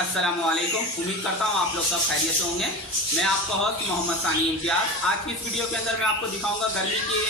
अस्सलाम वालेकुम। उम्मीद करता हूँ आप लोग सब खैरियत से होंगे। मैं आपका होस्ट मोहम्मद सानी इम्तियाज। आज की इस वीडियो के अंदर मैं आपको दिखाऊंगा, गर्मी के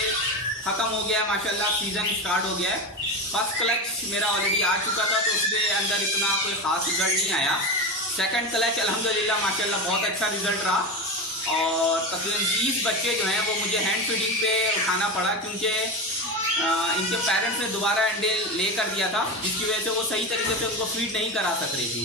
ख़त्म हो गया है माशाल्लाह, सीज़न स्टार्ट हो गया है। फर्स्ट क्लच मेरा ऑलरेडी आ चुका था तो उसके अंदर इतना कोई ख़ास रिजल्ट नहीं आया। सेकंड क्लच अल्हम्दुलिल्लाह माशाल्लाह बहुत अच्छा रिजल्ट रहा और तकरीबन 20 बच्चे जो हैं वो मुझे हैंड फीडिंग पे उठाना पड़ा, क्योंकि इनके पेरेंट्स ने दोबारा अंडे ले कर दिया था, जिसकी वजह से वो सही तरीके से उनको फीड नहीं करा सक रही थी,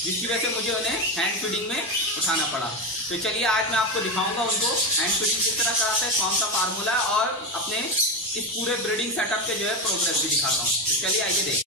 जिसकी वजह से मुझे उन्हें हैंड फीडिंग में उठाना पड़ा। तो चलिए आज मैं आपको दिखाऊंगा उनको हैंड फीडिंग किस तरह कराते हैं, कौन सा फार्मूला, और अपने इस पूरे ब्रीडिंग सेटअप के जो है प्रोग्रेस भी दिखाता हूँ। तो चलिए आइए देखें।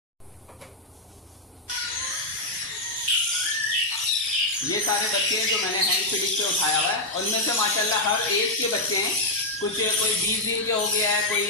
ये सारे बच्चे हैं जो मैंने हैंड फीडिंग पे उठाया हुआ है, और इनमें से माशाल्लाह हर एज के बच्चे हैं। कोई 20 दिन के हो गया है, कोई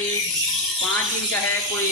5 दिन का है, कोई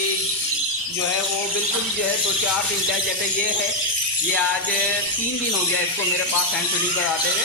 जो है वो बिल्कुल जो है 2-4 दिन का है। जैसे ये है, ये आज 3 दिन हो गया इसको मेरे पास हैंड फीडिंग कराते हुए।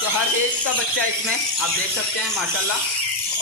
तो हर एज का बच्चा इसमें आप देख सकते हैं माशाल्लाह।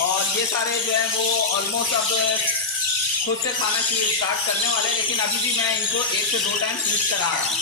और ये सारे जो है वो ऑलमोस्ट अब खुद से खाना स्टार्ट करने वाले हैं, लेकिन अभी भी मैं इनको 1 से 2 टाइम फीड करा रहा हूँ।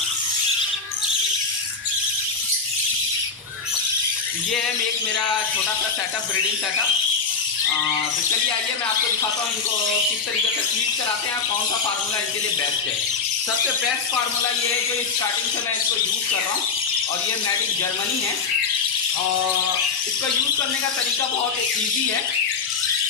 ये है एक मेरा छोटा सा सेटअप, ब्रीडिंग सेटअप। तो चलिए आइए मैं आपको दिखाता हूँ इनको किस तरीके से फीड कराते हैं, कौन सा फार्मूला इनके लिए बेस्ट है। सबसे बेस्ट फार्मूला ये है जो स्टार्टिंग से मैं इसको यूज़ कर रहा हूँ, और ये मेडिक जर्मनी है। और इसका यूज़ करने का तरीका बहुत ईजी है।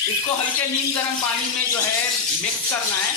इसको हल्के नीम गर्म पानी में जो है मिक्स करना है,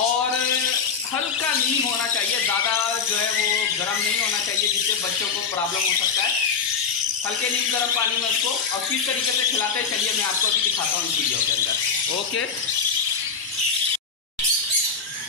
और हल्का नीम होना चाहिए, ज़्यादा जो है वो गर्म नहीं होना चाहिए जिससे बच्चों को प्रॉब्लम हो सकता है। हल्के नीम गर्म पानी में उसको और किस तरीके से खिलाते हैं चलिए मैं आपको अभी दिखाता हूँ इस वीडियो के अंदर। ओके,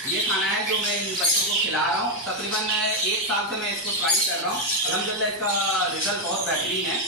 ये खाना है जो मैं इन बच्चों को खिला रहा हूँ। तकरीबन 1 साल से मैं इसको ट्राई कर रहा हूँ, अल्हम्दुलिल्लाह इसका रिजल्ट बहुत बेहतरीन है।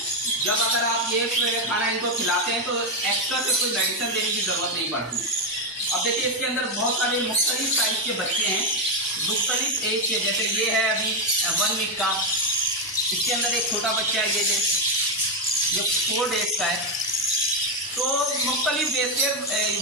जब अगर आप ये खाना इनको खिलाते हैं तो एक्स्ट्रा से कोई मेडिसिन देने की ज़रूरत नहीं पड़ती। अब देखिए इसके अंदर बहुत सारे मुख्तलिफ साइज़ के बच्चे हैं, मुख्तलिफ एज के। जैसे ये है अभी 1 वीक का, इसके अंदर एक छोटा बच्चा है ये 4 डेज का है। तो मुख्तलिफ डेज से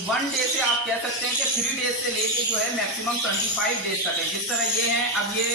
1 डे से आप कह सकते हैं कि 3 डेज से लेके जो है मैक्सिमम 25 डेज तक है। जिस तरह ये हैं, अब ये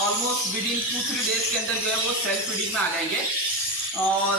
ऑलमोस्ट विद इन 2-3 डेज के अंदर जो है वो सेल्फ फीडिंग में आ जाएंगे। और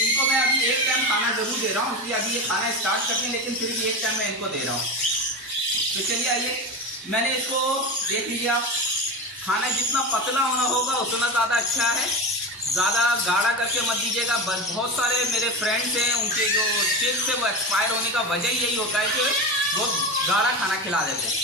इनको मैं अभी 1 टाइम खाना ज़रूर दे रहा हूँ, इसलिए अभी ये खाना स्टार्ट करते हैं, लेकिन फिर भी 1 टाइम मैं इनको दे रहा हूँ। तो चलिए आइए, मैंने इसको देख लीजिए आप, खाना जितना पतला होना होगा उतना ज़्यादा अच्छा है, ज़्यादा गाढ़ा करके मत दीजिएगा। बहुत सारे मेरे फ्रेंड्स हैं, उनके जो चिक्स है वो एक्सपायर होने का वजह यही होता है कि वो गाढ़ा खाना खिला देते हैं।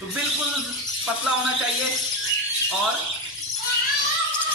तो बिल्कुल पतला होना चाहिए। और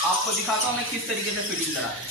आपको दिखाता हूँ मैं किस तरीके से फीडिंग कराता हूँ।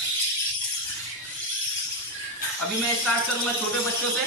अभी मैं स्टार्ट करूँगा छोटे बच्चों से।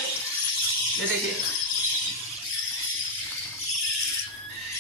ये देखिए,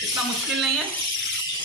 इतना मुश्किल नहीं है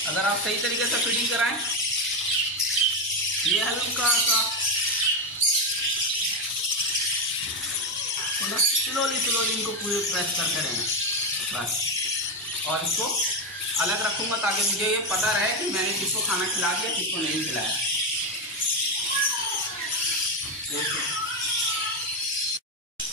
अगर आप सही तरीके से फीडिंग कराएं। ये हल्का सा स्लोली इनको पूरे प्रेस करते रहना बस। और इसको अलग रखूंगा ताकि मुझे ये पता रहे कि मैंने किसको खाना खिला दिया, किसको नहीं खिलाया।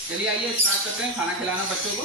चलिए आइए स्टार्ट करते हैं खाना खिलाना बच्चों को।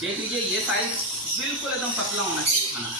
देख लीजिए ये साइज बिल्कुल एकदम पतला होना चाहिए खाना,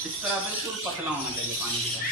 इस तरह बिल्कुल पतला होना चाहिए पानी की तरह।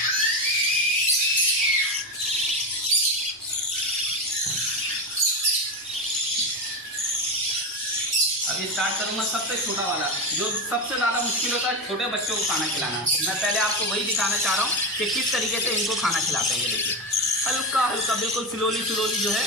अभी स्टार्ट करूंगा सबसे छोटा वाला, जो सबसे ज़्यादा मुश्किल होता है छोटे बच्चों को खाना खिलाना। मैं पहले आपको वही दिखाना चाह रहा हूँ कि किस तरीके से इनको खाना खिलाते हैं। ये देखिए हल्का हल्का बिल्कुल स्लोली जो है,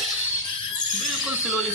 बिल्कुल स्लोली।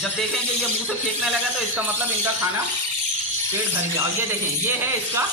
जब देखेंगे ये मुंह से फेंकने लगा तो इसका मतलब इनका खाना पेट भर गया। और ये देखें, ये है इसका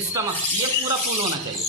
स्टमक, ये पूरा फुल होना चाहिए।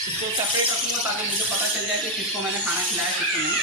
इसको सेपरेट रखूंगा ताकि मुझे पता चल जाए कि किसको मैंने खाना खिलाया, किसको नहीं।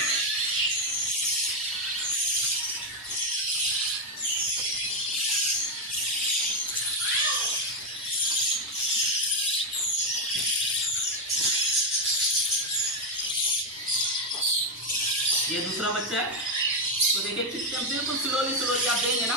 ये दूसरा बच्चा है, तो देखिए कितने बिल्कुल स्लोली आप देंगे ना।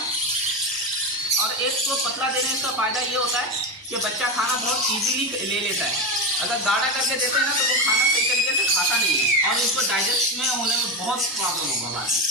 और एक तो पतला देने का फ़ायदा ये होता है कि बच्चा खाना बहुत इजीली ले लेता है। अगर गाढ़ा करके देते हैं ना तो वो खाना सही तरीके से खाता नहीं है और उसको डाइजेस्ट में होने में बहुत प्रॉब्लम होगा बाद में।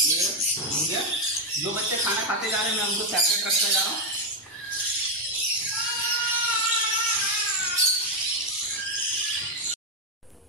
ये हो गया। जो बच्चे खाना खाते जा रहे हैं मैं उनको सेपरेट रखता जा रहा हूँ।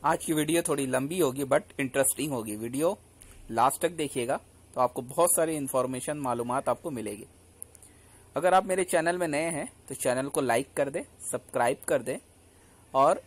आज की वीडियो थोड़ी लंबी होगी बट इंटरेस्टिंग होगी। वीडियो लास्ट तक देखिएगा तो आपको बहुत सारी इन्फॉर्मेशन मालूमात आपको मिलेगी। अगर आप मेरे चैनल में नए हैं तो चैनल को लाइक कर दें, सब्सक्राइब कर दें और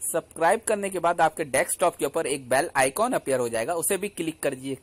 सब्सक्राइब करने के बाद आपके डेस्कटॉप के ऊपर एक बेल आइकॉन अपीयर हो जाएगा, उसे भी क्लिक कर दीजिए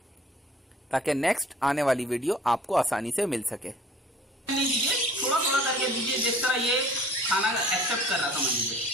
ताकि नेक्स्ट आने वाली वीडियो आपको आसानी से मिल सके। थोड़ा थोड़ा करके दीजिए जिस तरह ये खाना एक्सेप्ट कर रहा था, मान लीजिए।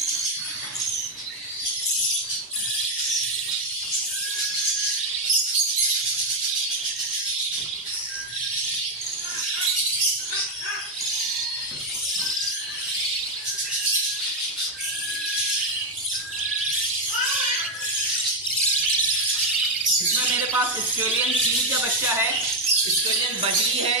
इसमें मेरे पास ऑस्ट्रेलियन चीनी का बच्चा है, ऑस्ट्रेलियन बजरी है,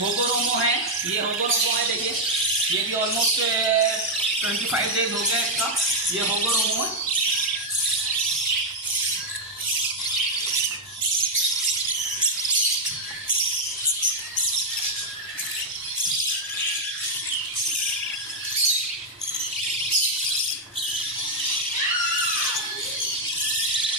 होगोरोमो है। ये होगोरोमो है, देखिए ये भी ऑलमोस्ट 25 डेज हो गया इसका। ये होगोरोमो है।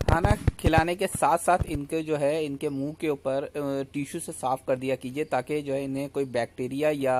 खाना खिलाने के साथ साथ इनके जो है इनके मुंह के ऊपर टिश्यू से साफ कर दिया कीजिए ताकि जो है इन्हें कोई बैक्टीरिया या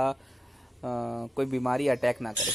कोई बीमारी अटैक ना करे।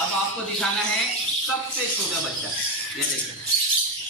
अब आपको दिखाना है सबसे छोटा बच्चा। ये देखिए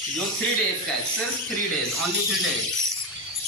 जो 3 डेज का है, सिर्फ 3 डेज, ओनली 3 डेज।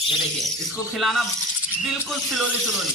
ये देखिए इसको खिलाना बिल्कुल slowly slowly.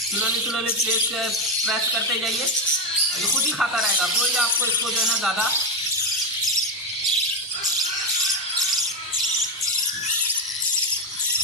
Slowly slowly press करते जाइए, ये खुद ही खाता रहेगा। कोई आपको इसको जो है ना ज़्यादा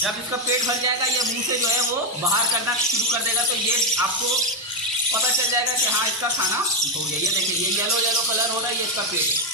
जब इसका पेट भर जाएगा ये मुंह से जो है वो बाहर करना शुरू कर देगा, तो ये आपको पता चल जाएगा कि हाँ इसका खाना हो गया। ये देखिए ये येलो येलो कलर हो रहा है, ये इसका पेट है।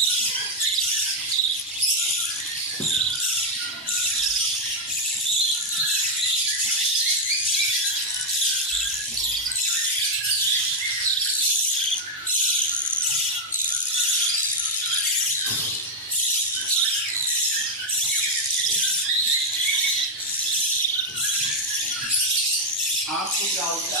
आपको क्या होगा,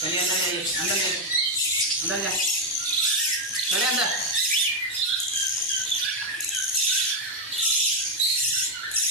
चलिए अंदर जाइए, अंदर जाइए, अंदर जाए, चलिए अंदर।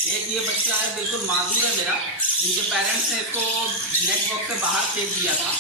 एक ये बच्चा है बिल्कुल मासूम है मेरा, जिनके पेरेंट्स ने इसको नेट बॉक्स से बाहर फेंक दिया था।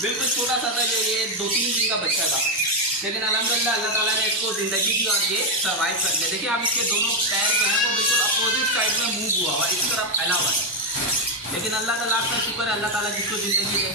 बिल्कुल छोटा सा था, जो ये 2-3 दिन का बच्चा था, लेकिन अल्हम्दुलिल्लाह अल्लाह ताला ने इसको ज़िंदगी दी और ये सर्वाइव कर गया। देखिए आप इसके दोनों पैर जो हैं वो बिल्कुल अपोजिट साइड में मूव हुआ हुआ, इस तरफ फैला हुआ है। लेकिन अल्लाह ताला का शुक्र है, अल्लाह ताला जिसको ज़िंदगी दे।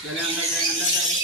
चले अंदर जाए, अंदर जाए।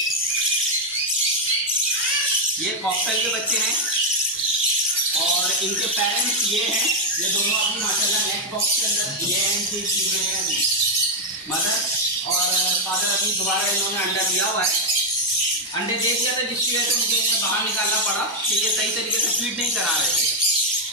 ये कॉकटेल के बच्चे हैं और इनके पेरेंट्स ये हैं। ये दोनों अभी माशाल्लाह नेट बॉक्स के अंदर, ये हैं इनकी मदर और फादर अभी दोबारा इन्होंने अंडा दिया हुआ है, अंडे दे दिया था जिसकी वजह से मुझे इन्हें बाहर निकालना पड़ा कि ये सही तरीके से फीड नहीं करा रहे थे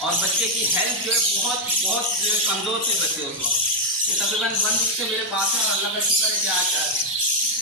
और बच्चे की हेल्थ जो है बहुत बहुत कमज़ोर थे बच्चे उस वक्त। ये तकरीबन 1 वीक से मेरे पास है और अल्लाह का शुक्र है कि आज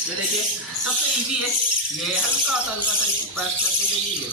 ये देखिए सबसे ईजी है, ये हल्का सा प्रेस करके ये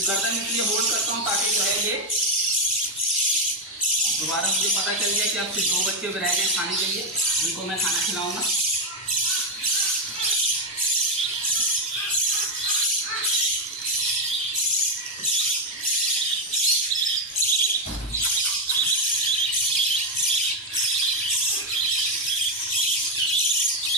गर्दन इसलिए होल्ड करता हूँ ताकि जो है ये दोबारा मुझे पता चल गया कि अब सिर्फ 2 बच्चे रह गए खाने के लिए, उनको मैं खाना खिलाऊंगा।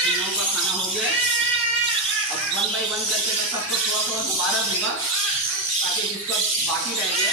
तीनों का खाना हो गया। अब 1 बाय 1 करके मैं सबको थोड़ा थोड़ा दोबारा दूंगा ताकि जिसका बाकी रह गया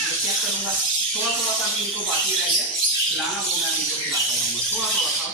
मैं क्या करूँगा, थोड़ा थोड़ा सा भी इनको बाकी रह गया खिलाना वो मैं इनको खिलाता रहूँगा थोड़ा थोड़ा सा।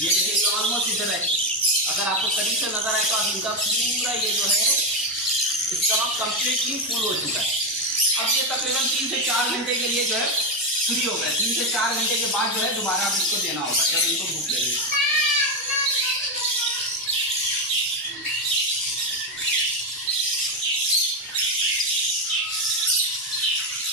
ये देखिए ऑलमोस्ट इधर है, अगर आपको करीब से नजर आए तो आप इनका पूरा ये जो है इसका कम्प्लीटली फुल हो चुका है। अब ये तकरीबन 3 से 4 घंटे के लिए जो है फ्री हो गया। 3 से 4 घंटे के बाद जो है दोबारा आप इसको देना होगा जब इनको भूख लगेगी।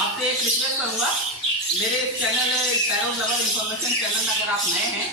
आपसे एक रिक्वेस्ट करूंगा, मेरे चैनल पैरों लवर इंफॉर्मेशन चैनल में अगर आप नए हैं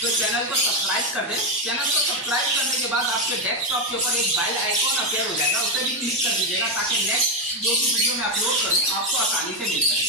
तो चैनल को सब्सक्राइब कर दें। चैनल को सब्सक्राइब करने के बाद आपके डेस्कटॉप के ऊपर एक बेल आइकॉन अपीयर हो जाएगा, उसे भी क्लिक कर दीजिएगा ताकि नेक्स्ट जो भी वीडियो मैं अपलोड करूँ आपको आसानी से मिल सके।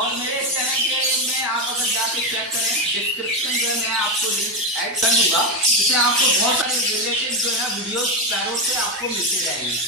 और मेरे चैनल के में आप अगर जाके चेक करें डिस्क्रिप्शन जो है मैं आपको लिंक ऐड कर दूंगा, जिससे आपको बहुत सारे रिलेटेड जो है वीडियो पैरों से आपको मिलते रहेंगे।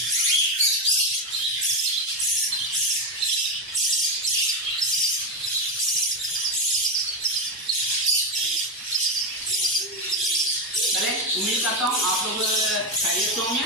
उम्मीद करता हूँ आप लोग खैरियत से होंगे।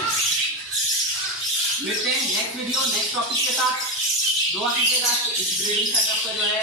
मिलते हैं नेक्स्ट वीडियो नेक्स्ट टॉपिक के साथ। दुआ कीजिएगा इस ब्रीडिंग सेटअप का जो है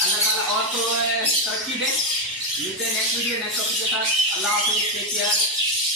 अल्लाह ताला और तो तरक्की दे। मिलते हैं नेक्स्ट वीडियो नेक्स्ट टॉपिक के साथ। अल्लाह हाफिज़, टेक केयर।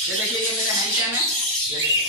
ये देखिए ये मेरा हैंड कैम है, ये देखिए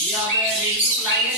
ये आप रेडी टू फ्लाई है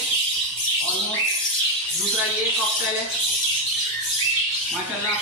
ऑलमोस्ट। दूसरा ये कॉकटेल है माशाल्लाह।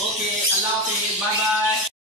ओके अल्लाह हाफिज़, बाय बाय।